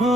সবার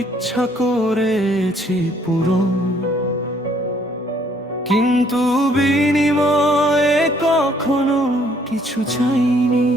ইচ্ছা করেছি পূরণ, কিন্তু বিনিময়ে কখনো কিছু চাইনি।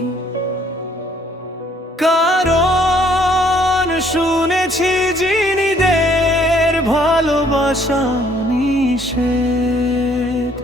কারণ শুনেছি জিনিদের ভালোবাসা নিষেধ।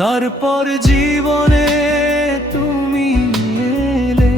তারপর জীবনে তুমি এলে,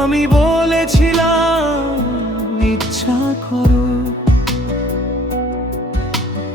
আমি বলেছিলাম ইচ্ছা করো।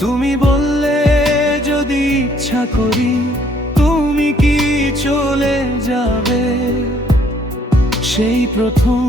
তুমি বললে যদি ইচ্ছা করি তুমি কি চলে যাবে। সেই প্রথম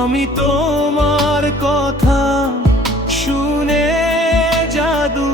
আমি তোমার কথা শুনে জাদু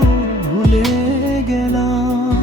ভুলে গেলাম।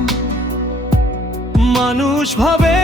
মানুষ ভাবে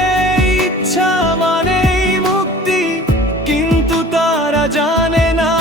ইচ্ছা মানেই মুক্তি, কিন্তু তারা জানে না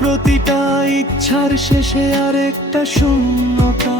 প্রতিটা ইচ্ছার শেষে আরেকটা শূন্যতা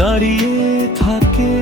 দাঁড়িয়ে থাকে।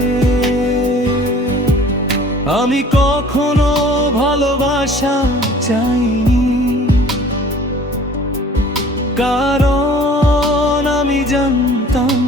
আমি কখনো ভালোবাসা চাইনি, কারণ আমি জানতাম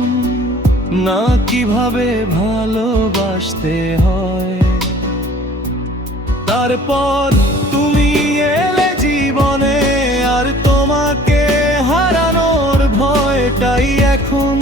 না কিভাবে ভালোবাসতে হয়। তারপর তুমি এলে জীবনে, আর তোমাকে হারানোর ভয়টাই এখন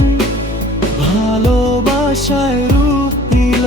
ভালোবাসায় রূপ নিল।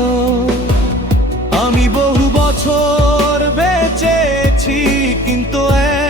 আমি বহু বছর বেঁচেছি, কিন্তু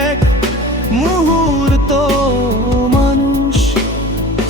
এক মুহূর্ত মানুষ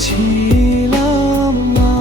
ছিলাম না।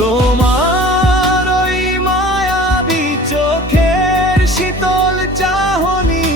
তোমার ওই মায়াবী চোখের শীতল চাহনি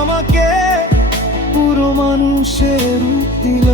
আমাকে পুরো মানুষের রূপ দিল।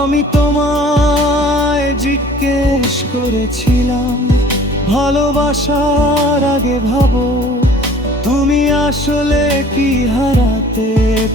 আমি তোমায় জিজ্ঞেস করেছিলাম ভালোবাসার আগে ভাবো, তুমি আসলে কি হারাতে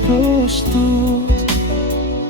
প্রস্তুত।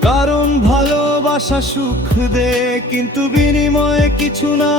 কারণ ভালোবাসা সুখ দেয়, কিন্তু বিনিময়ে কিছু না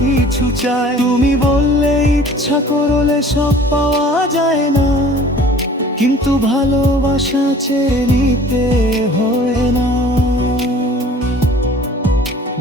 কিছু চায়। তুমি বললে ইচ্ছা করলে সব পাওয়া যায় না, কিন্তু ভালোবাসা চেয়ে নিতে হয় না।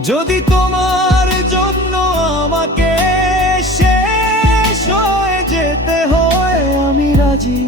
যদি তোমার জন্য আমাকে শেষ হয়ে যেতে হয় আমি রাজি।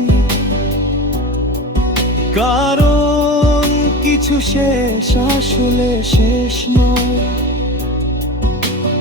কারণ কিছু শেষ আসলে শেষ নয়,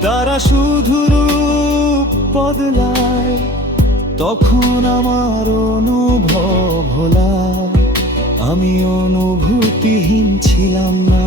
তারা শুধু রূপ বদলায়। তখন আমার অনুভব হলো আমি অনুভূতিহীন ছিলাম না।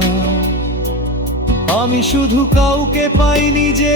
আমি শুধু কাউকে পাইনি যে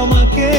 আমাকে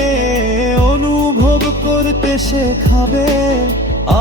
অনুভব করতে শেখাবে।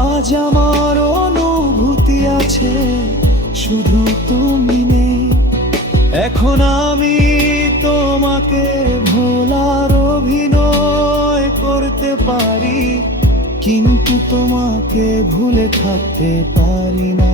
আজ আমার অনুভূতি আছে, শুধু তুমি নেই। এখন আমি তোমাকে ভোলার অভিনয় করতে পারি, কিন্তু তোমাকে ভুলে থাকতে পারি না।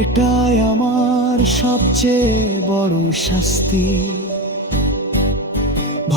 এটাই আমার সবচেয়ে বড় শাস্তি।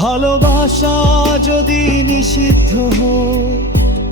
ভালোবাসা যদি নিষিদ্ধ হয়,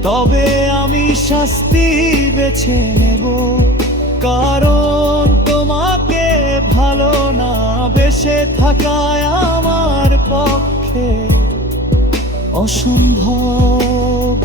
তবে আমি শাস্তি বেছে নেব। কারণ তোমাকে ভালো না বেসে থাকায় আমার পক্ষে অসম্ভব।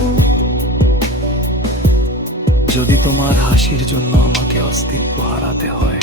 যদি তোমার হাসির জন্য আমাকে অস্তিত্ব হারাতে হয়,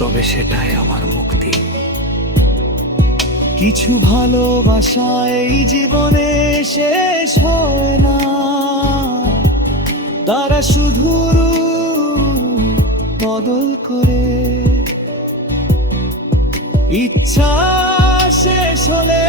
তবে সেটাই আমার মুক্তি। কিছু ভালোবাসা এই জীবনে শেষ হয় না, তারা শুধু বদল করে। ইচ্ছা শেষ হলে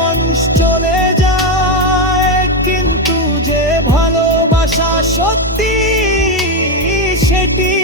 মানুষ চলে যায়, কিন্তু যে ভালোবাসা সত্যি সেটি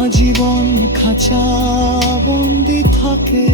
আজীবন খাঁচা বন্দি থাকে।